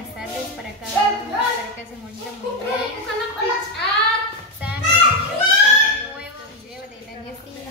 buenas tardes para cada uno. Espero que se encuentren muy bien. Sean bienvenidos a un nuevo video del año chino.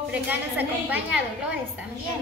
Por acá nos acompaña Dolores también.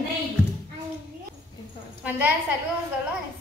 Mandar saludos, Dolores.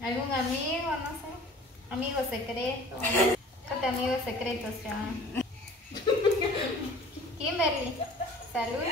¿Algún amigo? No sé. Amigo secreto. ¿Qué amigos secretos se llaman? Kimberly, saludos.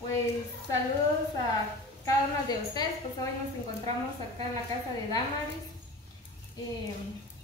Pues saludos a cada uno de ustedes. Pues hoy nos encontramos acá en la casa de Damaris.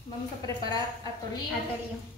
Vamos a preparar atolillo.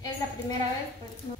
Es la primera vez, pues no.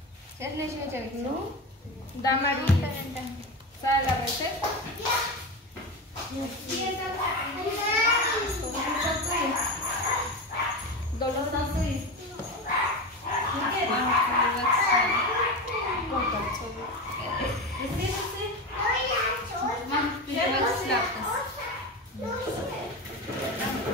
¿No? Damaris sabe la receta.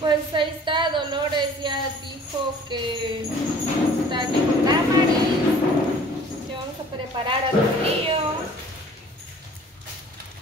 Pues ahí está, Dolores ya dijo que está aquí con Damaris, que vamos a preparar atolillo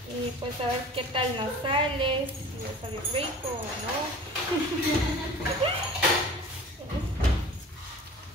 y pues a ver qué tal nos sale, si nos sale rico o no.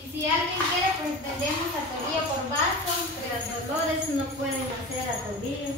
Y si alguien quiere, pues vendemos atolillo por vaso. Pero Dolores no pueden hacer atolillos.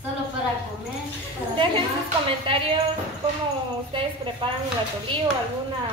Solo para comer. Dejen sus comentarios cómo ustedes preparan el atolillo, alguna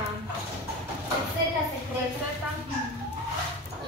Receta secreta. receta.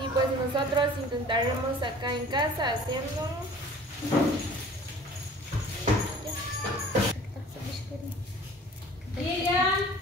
Y pues nosotros intentaremos acá en casa haciéndolo. Lilian.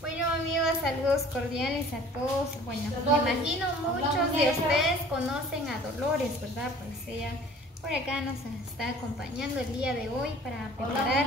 Bueno amigos, saludos cordiales a todos. Bueno, me imagino muchos de ustedes conocen a Dolores, ¿verdad? Pues ella por acá nos está acompañando el día de hoy para preparar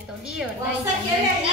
atolillo, ¿verdad? Y también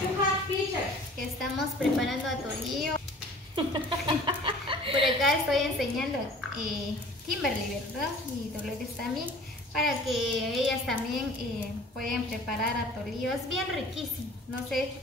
Kimberly, que estamos preparando atolillo. Por acá estoy enseñando Kimberly, ¿verdad? Y Dolores también, para que ellas también puedan preparar atolillo. Es bien riquísimo. No sé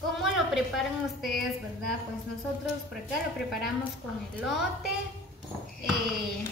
cómo lo preparan ustedes, ¿verdad? Pues nosotros por acá lo preparamos con elote,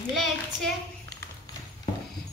leche,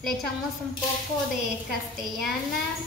le echamos un poco de castellana,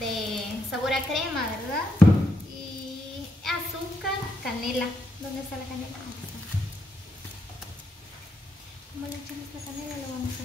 de sabor a crema, ¿verdad? Y azúcar, canela. ¿Dónde está la canela? ¿Cómo le echamos la canela? Lo vamos a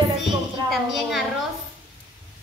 ver. Sí, y también arroz.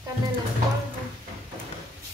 Canela en polvo.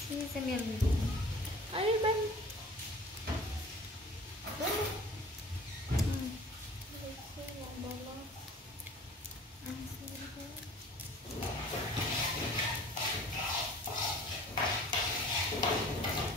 Sí, se me olvidó. Ay, ven.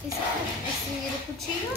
¿Es el cuchillo?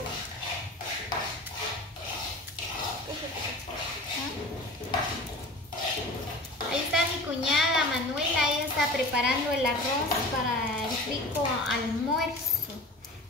Ahí está mi cuñada Manuela, ella está preparando el arroz para el rico almuerzo,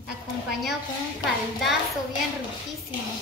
acompañado con un caldazo bien riquísimo.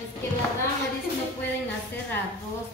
Es que las Damaris no pueden hacer arroz,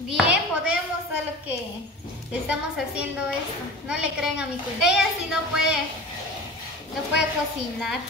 Bien, podemos, solo que le estamos haciendo esto. No le creen a mi cuñada. Ella sí no puede cocinar.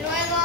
Luego,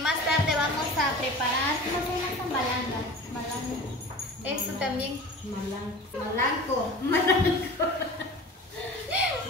más tarde vamos a preparar, ¿cómo se llama? Malanga. Esto también. Malanco.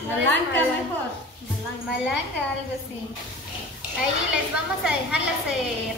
Malanca mejor. Malanga, algo así. Ahí les vamos a dejar las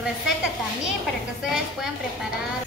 recetas también para que ustedes puedan preparar.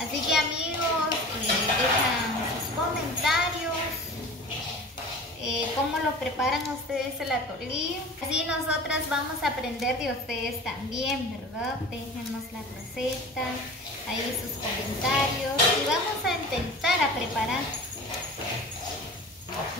Así que amigos, dejan sus comentarios, cómo lo preparan ustedes el atolí. Así nosotras vamos a aprender de ustedes también, ¿verdad? Déjenos la receta, ahí sus comentarios y vamos a intentar a preparar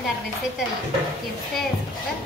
la receta de ustedes, ¿verdad?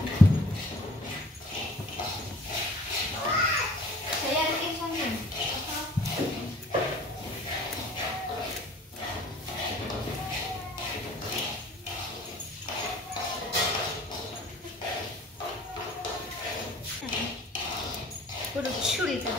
Puro chulita.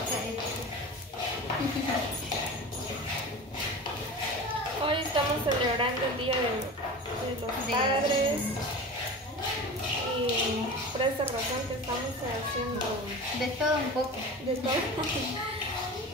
Hoy estamos celebrando el Día de los Padres y por esa razón que estamos haciendo De todo un poco. de todo.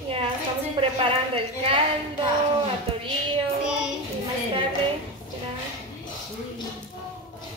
Ya estamos preparando el caldo, atolillo Sí, y más tarde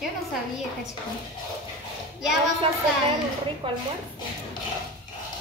Yo no sabía, cachito. Ya vamos a vamos hacer a... un rico almuerzo.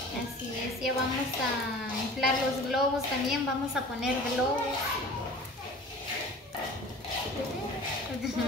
Así es, ya vamos a inflar los globos también, vamos a poner globos. No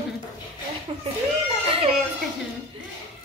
te creo.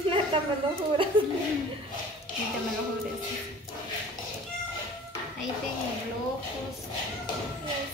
Neta, me lo juras. Ahorita me lo jures. Ahí tengo globos.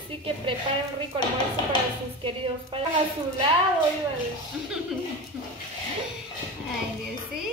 Así que preparen un rico almuerzo para sus queridos padres. A su lado, iba a decir. Ay, Dios, sí.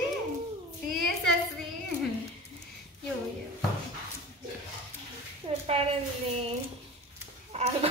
Sí, es así. Yo voy a... Prepárenle algo.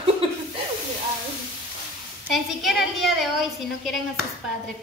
Ni siquiera el día de hoy, si no quieren a sus padres.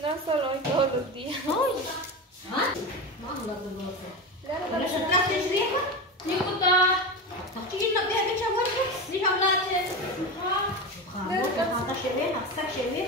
No solo hoy, todos los días.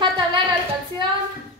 Hasta hablar la canción.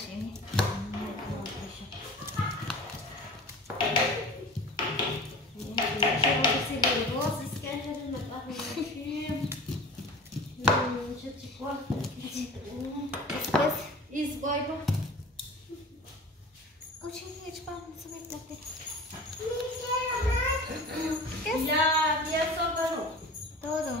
Todo.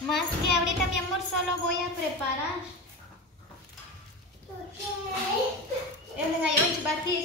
Más que ahorita, mi amor, solo voy a preparar.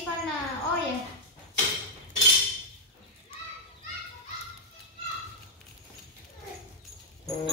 Para la olla.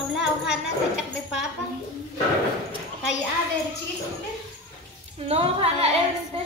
Habla, Ohana, kecap de papa. Kayak dari chicken. No, Hanna, es de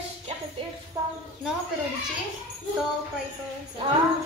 No, pero de chicken. Sopa y todo eso. Ah,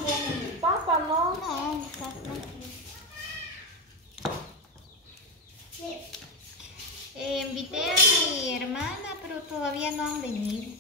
papa, no. No, invité a mi hermana, pero todavía no han venido.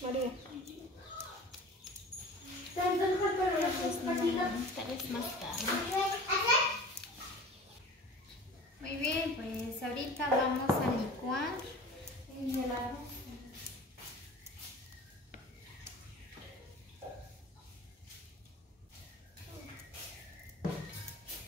María. Tal vez más tarde. Muy bien, pues ahorita vamos a licuar el arroz.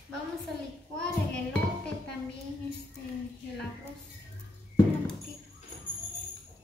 Vamos a licuar el elote también, el arroz. Un poquito.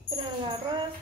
Pero el arroz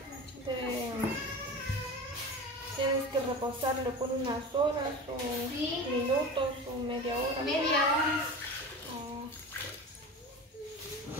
tienes que reposarlo por unas horas o Sí. minutos o media hora. Media hora.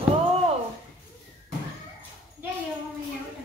Oh. Ya llevo media hora.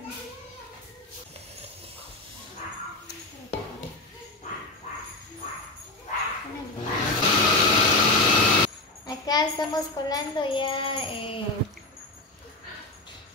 Acá estamos colando ya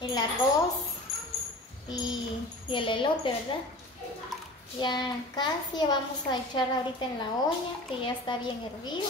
el arroz y el elote, ¿verdad? Ya casi vamos a echar ahorita en la olla, que ya está bien hervido.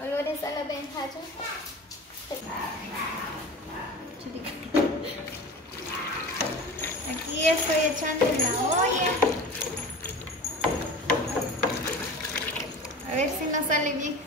Olores a la benjaja. Aquí estoy echando en la olla. A ver si nos sale bien.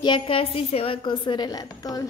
Ya casi se va a cocer el atol.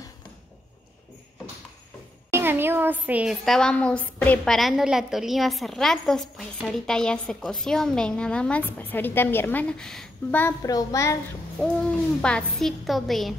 Bien amigos, estábamos preparando la atolillo hace ratos, pues ahorita ya se coció, ven nada más, pues ahorita mi hermana va a probar un vasito de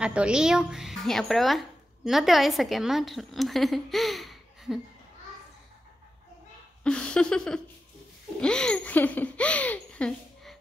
atolillo. ¿Ya prueba? No te vayas a quemar.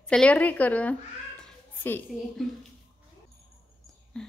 Salió rico, ¿verdad? Sí.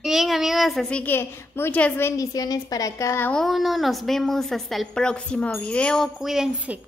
Bien amigos, así que muchas bendiciones para cada uno. Nos vemos hasta el próximo video. Cuídense.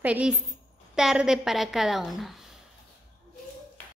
Feliz tarde para cada uno.